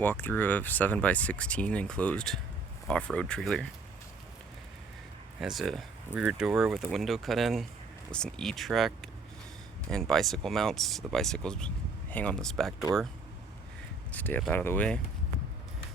walkthrough of 7x16 enclosed off-road trailer. Has a rear door with a window cut in with some E-track and bicycle mounts. The bicycles hang on this back door. Stay up out of the way.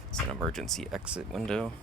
It's an emergency exit window.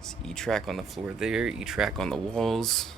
It's E-track on the floor there, E-track on the walls.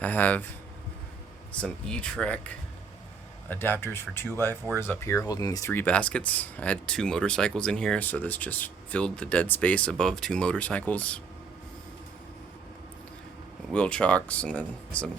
I have some E-track adapters for 2x4s up here holding these 3 baskets. I had 2 motorcycles in here, so this just filled the dead space above 2 motorcycles. Wheel chocks, and then some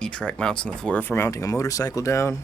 E-track mounts on the floor for mounting a motorcycle down.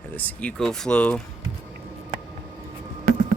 I have this EcoFlow.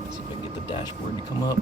See if I can get the dashboard to come up.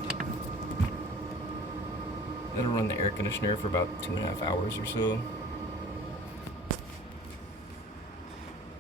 That'll run the air conditioner for about 2.5 hours or so.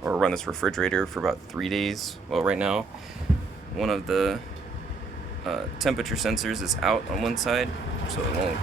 Or run this refrigerator for about 3 days. Well, right now, one of the temperature sensors is out on one side, so it won't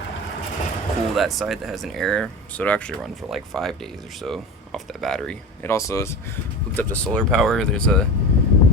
cool that side that has an air. So it'll actually run for like 5 days or so off that battery. It also is hooked up to solar power. There's a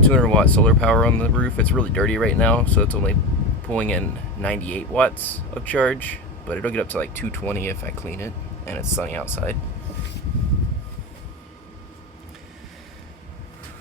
200 watt solar power on the roof. It's really dirty right now, so it's only pulling in 98 watts of charge, but it'll get up to like 220 if I clean it and it's sunny outside.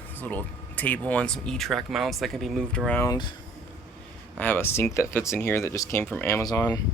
There's a little table and some E-track mounts that can be moved around. I have a sink that fits in here that just came from Amazon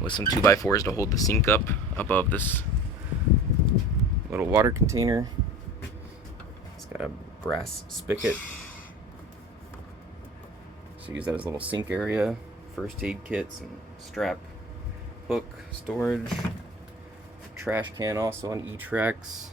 with some 2x4s to hold the sink up above this little water container. It's got a brass spigot, so use that as a little sink area. First aid kits and strap, hook, storage, trash can also on E-tracks.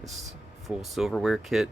This full silverware kit,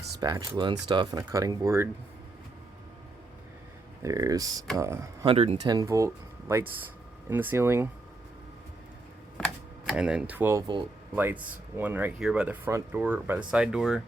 spatula and stuff, and a cutting board. There's 110 volt lights in the ceiling, and then 12 volt lights, one right here by the front door, by the side door,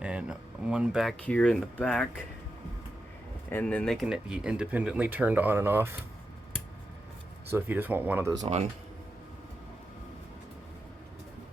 and one back here in the back. And then they can be independently turned on and off. So if you just want one of those on,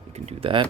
you can do that.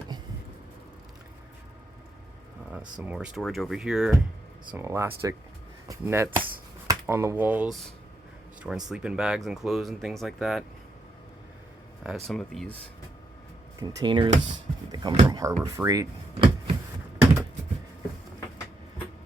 Some more storage over here, some elastic nets on the walls, storing sleeping bags and clothes and things like that. I have some of these containers. They come from Harbor Freight.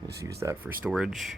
Just use that for storage.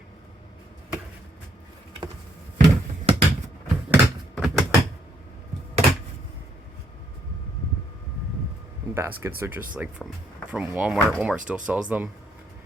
Baskets are just like from Walmart. Walmart still sells them.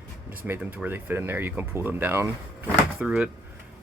I just made them to where they fit in there. You can pull them down to look through it,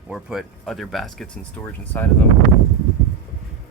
or put other baskets and storage inside of them.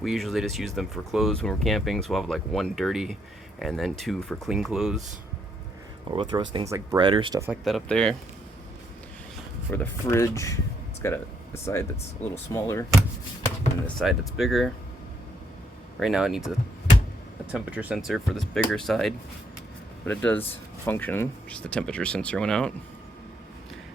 We usually just use them for clothes when we're camping, so we'll have like 1 dirty and then 2 for clean clothes. Or we'll throw things like bread or stuff like that up there. For the fridge, it's got a side that's a little smaller and this side that's bigger. Right now it needs a temperature sensor for this bigger side, but it does function. Just the temperature sensor went out.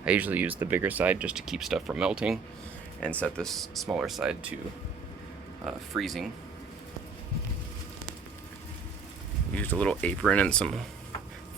I usually use the bigger side just to keep stuff from melting, and set this smaller side to freezing. Used a little apron and some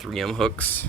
3M hooks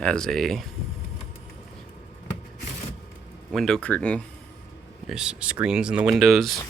as a window curtain. There's screens in the windows,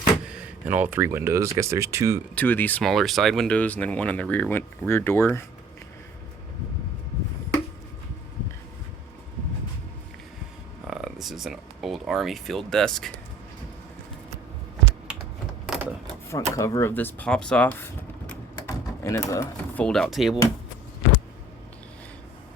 and all 3 windows. I guess there's two of these smaller side windows, and then one on the rear door. This is an old Army field desk. The front cover of this pops off and is a fold-out table.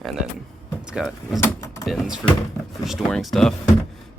And then it's got these bins for storing stuff.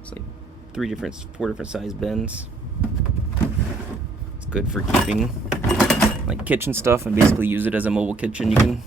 It's like 4 different size bins. It's good for keeping like kitchen stuff, and basically use it as a mobile kitchen. You can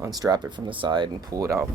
unstrap it from the side and pull it out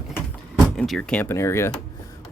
into your camping area,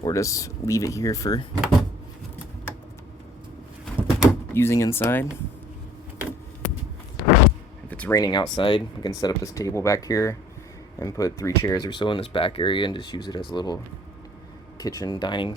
or just leave it here for using inside. If it's raining outside, you can set up this table back here and put 3 chairs or so in this back area and just use it as a little kitchen dining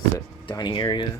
area.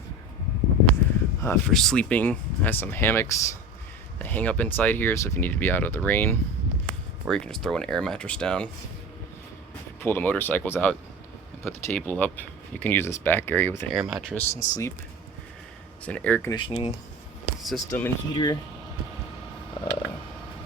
For sleeping, it has some hammocks that hang up inside here, so if you need to be out of the rain, or you can just throw an air mattress down. pull the motorcycles out and put the table up. You can use this back area with an air mattress and sleep. It's an air conditioning system and heater.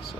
So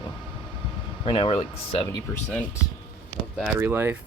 right now we're like 70% of battery life.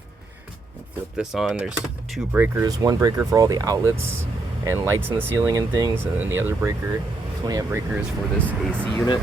Flip this on. There's 2 breakers. One breaker for all the outlets and lights in the ceiling and things, and then the other breaker, 20 amp breaker, is for this AC unit.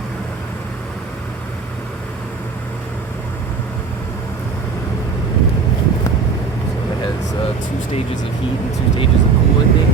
So it has 2 stages of heat and 2 stages of cool, I think.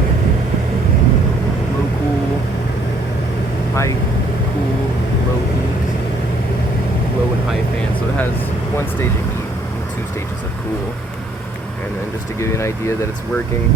Low cool, high cool, low heat, low and high fan. So it has 1 stage of heat and 2 stages of cool. And then just to give you an idea that it's working,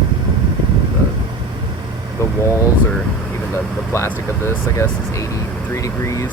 the walls, or even the plastic of this, I guess, is 83 degrees.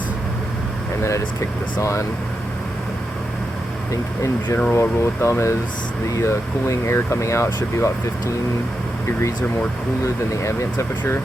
And then I just kicked this on. I think in general a rule of thumb is the cooling air coming out should be about 15 degrees or more cooler than the ambient temperature.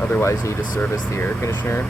Otherwise you need to service the air conditioner.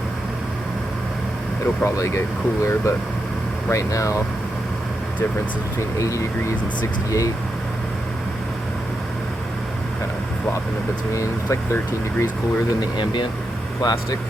It'll probably get cooler, but right now the difference is between 80 degrees and 68. Kind of flopping in between. It's like 13 degrees cooler than the ambient plastic.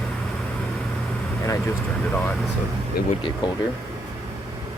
And I just turned it on, so it would get colder.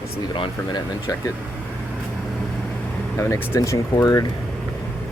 Let's leave it on for a minute and then check it. Have an extension cord.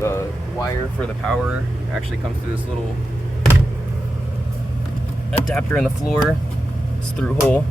The wire for the power actually comes through this little adapter in the floor. It's through hole.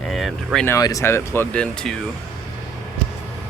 And right now I just have it plugged into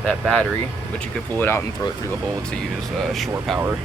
that battery, but you could pull it out and throw it through the hole to use shore power,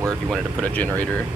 or if you wanted to put a generator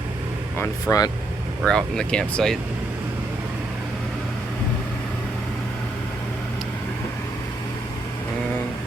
on front or out in the campsite.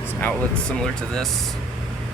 It's outlets similar to this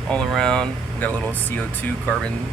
all around. Got a little CO2 carbon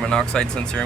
monoxide sensor.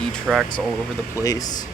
E-tracks all over the place.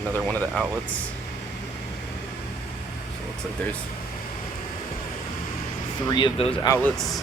Another one of the outlets. So it looks like there's 3 of those outlets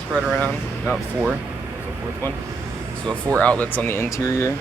spread around, about 4. The 4th one. So 4 outlets on the interior.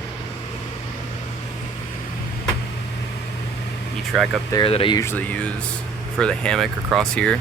E-track up there that I usually use for the hammock across here.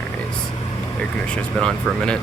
Alright, so air conditioner's been on for a minute.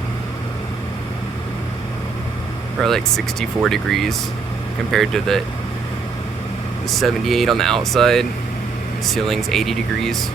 Probably like 64 degrees. Compared to the 78 on the outside. The ceiling's 80 degrees.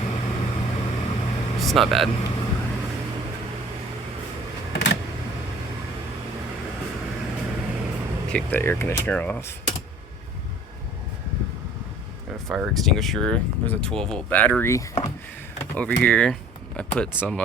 It's not bad. Kick the air conditioner off. Got a fire extinguisher. There's a 12-volt battery over here. I put some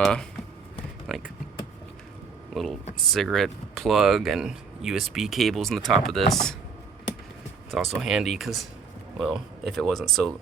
like little cigarette plug and USB cables on the top of this. It's also handy because, well, if it wasn't so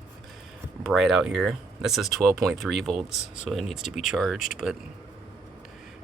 bright out here. This says 12.3 volts, so it needs to be charged, but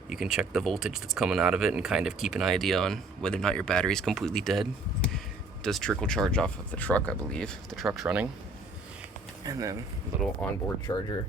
you can check the voltage that's coming out of it and kind of keep an idea on whether or not your battery's completely dead. It does trickle charge off of the truck, I believe, if the truck's running. And then a little onboard charger.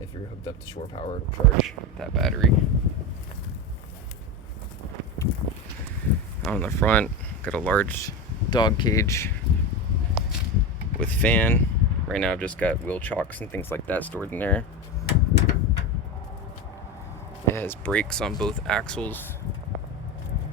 If you're hooked up to shore power, it'll charge that battery. On the front, got a large dog cage with fan. Right now I've just got wheel chocks and things like that stored in there. It has brakes on both axles.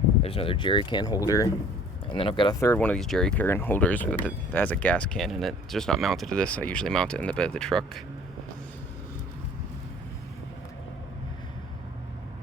There's another jerry can holder. And then I've got a third one of these jerry can holders that has a gas can in it. It's just not mounted to this. I usually mount it in the bed of the truck.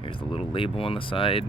Here's the little label on the side.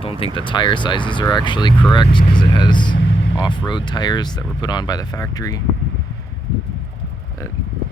Don't think the tire sizes are actually correct because it has off-road tires that were put on by the factory.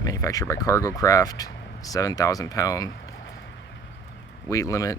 Manufactured by Cargo Craft, 7,000 pound weight limit.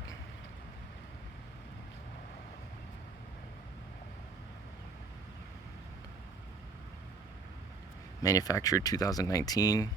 Manufactured 2019.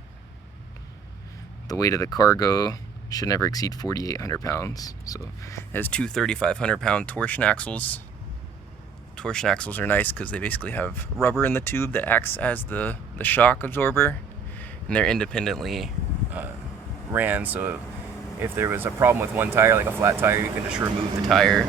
The weight of the cargo should never exceed 4,800 pounds. So it has two 3,500 pound torsion axles. Torsion axles are nice because they basically have rubber in the tube that acts as the shock absorber, and they're independently ran, so if there was a problem with one tire, like a flat tire, you can just remove the tire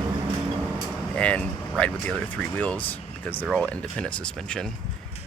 and ride with the other 3 wheels because they're all independent suspension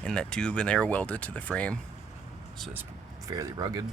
in that tube, and they are welded to the frame, so it's fairly rugged.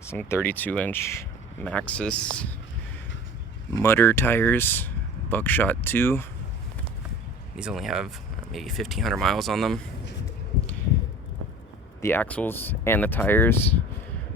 Some 32-inch Maxxis Mutter tires, Buckshot 2. These only have maybe 1,500 miles on them. The axles and the tires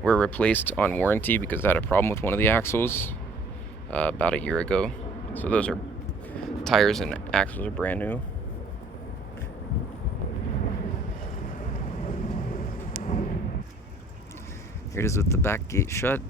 were replaced on warranty because I had a problem with one of the axles about a year ago. So those are tires and axles are brand new. Here it is with the back gate shut.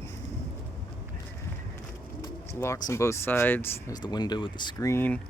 There's locks on both sides. There's the window with the screen.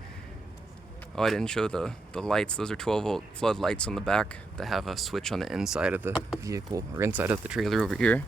Oh, I didn't show the lights. Those are 12-volt flood lights on the back that have a switch on the inside of the vehicle, or inside of the trailer over here.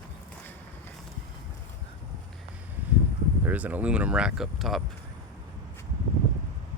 There is an aluminum rack up top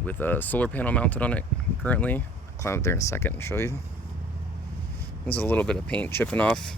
with a solar panel mounted on it currently. I'll climb up there in a second and show you. There's a little bit of paint chipping off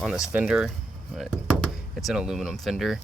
on this fender, but it's an aluminum fender.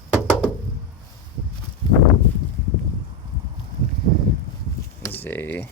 There's a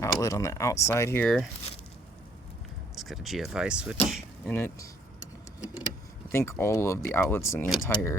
outlet on the outside here. It's got a GFI switch in it. I think all of the outlets in the entire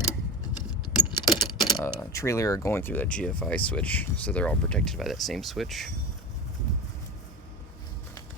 trailer are going through that GFI switch, so they're all protected by that same switch.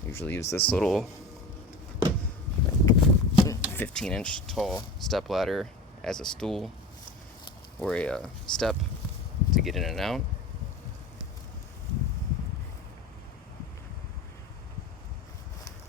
Usually use this little 15-inch tall step ladder as a stool or a step to get in and out.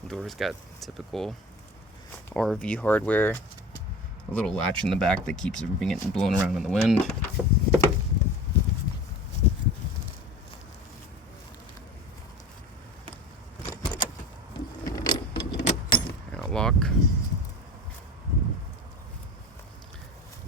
The door's got typical RV hardware, a little latch in the back that keeps it from getting blown around in the wind. And a lock.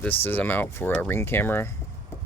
This is a mount for a Ring camera.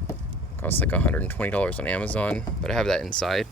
It costs like $120 on Amazon, but I have that inside.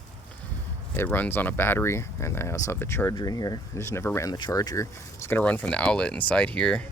It runs on a battery, and I also have the charger in here. I just never ran the charger. It's gonna run from the outlet inside here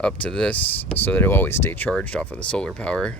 up to this so that it'll always stay charged off of the solar power.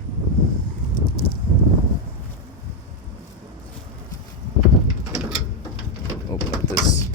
Open up this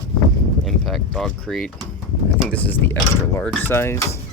impact dog crate. I think this is the extra large size.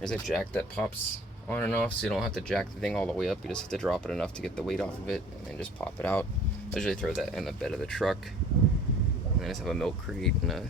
There's a jack that pops on and off, so you don't have to jack the thing all the way up. You just have to drop it enough to get the weight off of it and then just pop it out. I usually throw that in the bed of the truck. And I just have a milk crate and a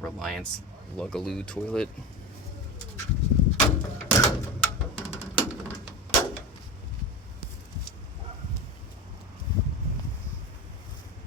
Reliance Lugaloo toilet.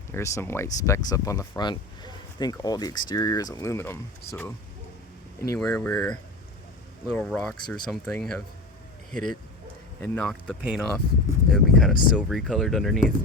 There's some white specks up on the front. I think all the exterior is aluminum, so anywhere where little rocks or something have hit it and knocked the paint off, it would be kind of silvery colored underneath.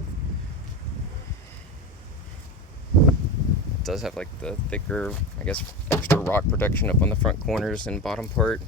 It does have like the thicker, I guess, extra rock protection up on the front corners and bottom part.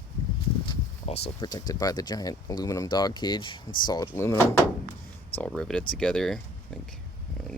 Also protected by the giant aluminum dog cage. It's solid aluminum. It's all riveted together, like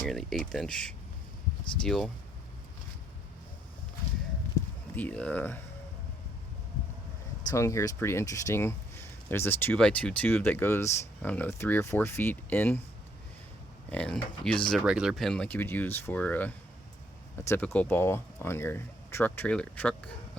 nearly 1/8 inch steel. The tongue here is pretty interesting. There's this 2x2 tube that goes, I don't know, 3 or 4 feet in and uses a regular pin like you would use for a typical ball on your truck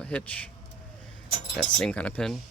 hitch. That same kind of pin.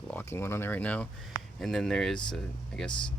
The locking one on there right now. And then there is, I guess,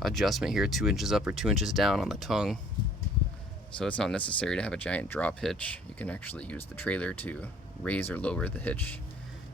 adjustment here, 2 inches up or 2 inches down on the tongue. So it's not necessary to have a giant drop hitch. You can actually use the trailer to raise or lower the hitch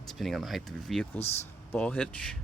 depending on the height of your vehicle's ball hitch.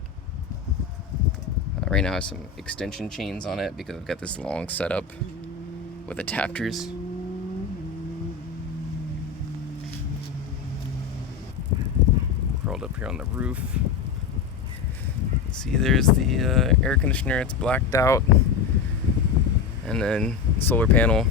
Right now I have some extension chains on it because I've got this long setup with adapters. Crawled up here on the roof. See, there's the air conditioner. It's blacked out, and then solar panel.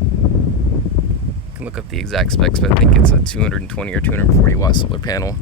You can look up the exact specs, but I think it's a 220 or 240 watt solar panel,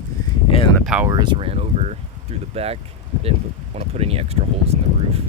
and the power is ran over through the back. I didn't want to put any extra holes in the roof,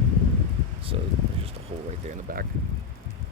so there's just a hole right there in the back.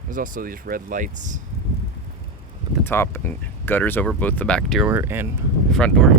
There's also these red lights at the top, and gutters over both the back door and front door.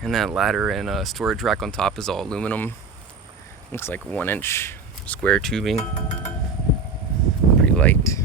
And that ladder and storage rack on top is all aluminum. Looks like 1-inch square tubing. Pretty light.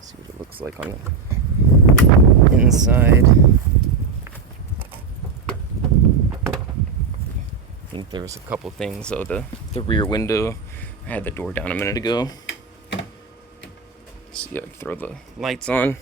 See what it looks like on the inside. I think there was a couple things. Oh, the rear window. I had the door down a minute ago. See, I can throw the lights on.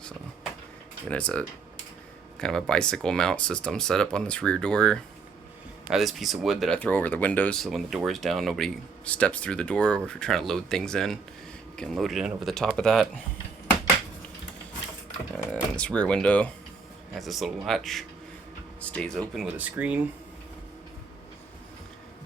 So, and there's a kind of a bicycle mount system set up on this rear door. I have this piece of wood that I throw over the windows so when the door is down, nobody steps through the door, or if you're trying to load things in, you can load it in over the top of that. And this rear window has this little latch, stays open with a screen.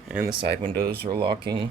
And the side windows are locking.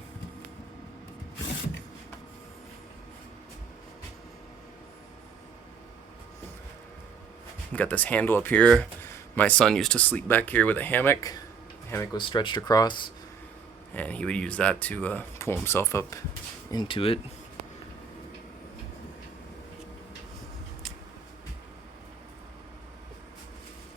Got this handle up here. My son used to sleep back here with a hammock. The hammock was stretched across, and he would use that to pull himself up into it.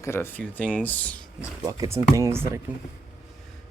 Got a few things, these buckets and things that I can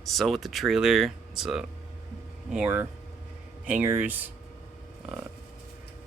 sell with the trailer. It's more hangers,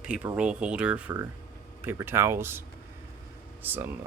paper roll holder for paper towels, some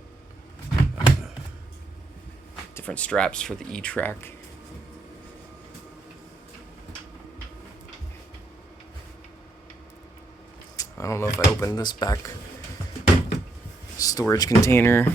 different straps for the E-track. I don't know if I opened this back storage container.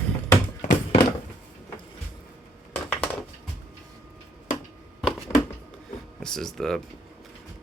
This is the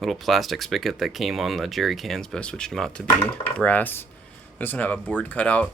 little plastic spigot that came on the jerry cans, but I switched them out to be brass. This one have a board cut out,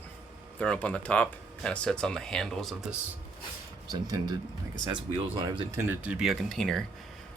thrown up on the top, kind of sits on the handles of this. It was intended, I guess it has wheels on it. It was intended to be a container,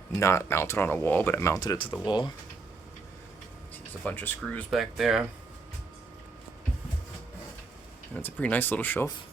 not mounted on a wall, but I mounted it to the wall. There's a bunch of screws back there. And it's a pretty nice little shelf.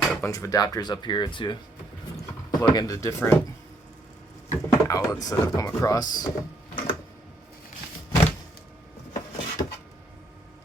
Got a bunch of adapters up here to plug into different outlets that I've come across.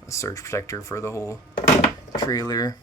A surge protector for the whole trailer.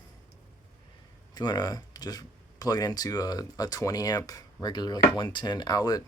If you want to just plug it into a 20 amp regular like 110 outlet,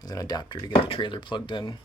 there's an adapter to get the trailer plugged in.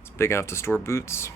It's big enough to store boots.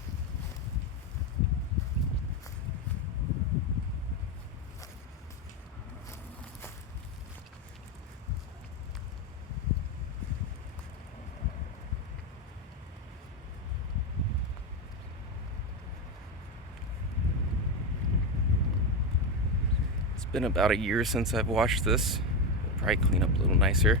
It's been about a year since I've washed this. I'll probably clean up a little nicer.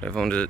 I've owned it,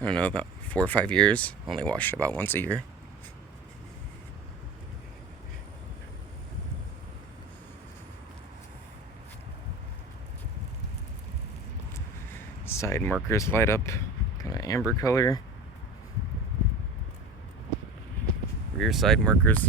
I don't know, about 4 or 5 years. Only wash it about once a year. Side markers light up kind of amber color. Rear side markers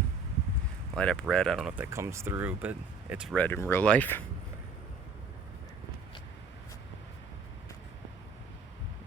light up red. I don't know if that comes through, but it's red in real life.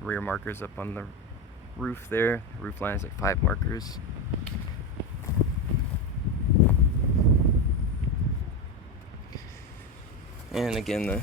rear markers up on the roof there. The roof line is like 5 markers. And again, the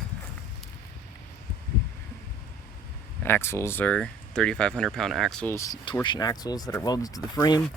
axles are 3,500 pound axles, torsion axles that are welded to the frame,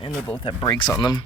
and they both have brakes on them.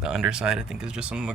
The underside, I think, is just some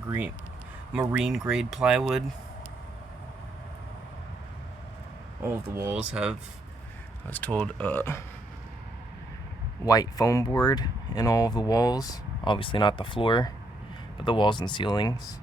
marine grade plywood. All of the walls have, I was told, white foam board in all of the walls. Obviously not the floor, but the walls and ceilings.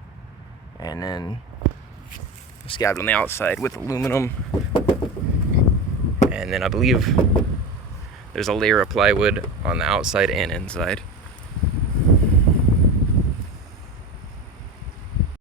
And then scabbed on the outside with aluminum. And then I believe there's a layer of plywood on the outside and inside.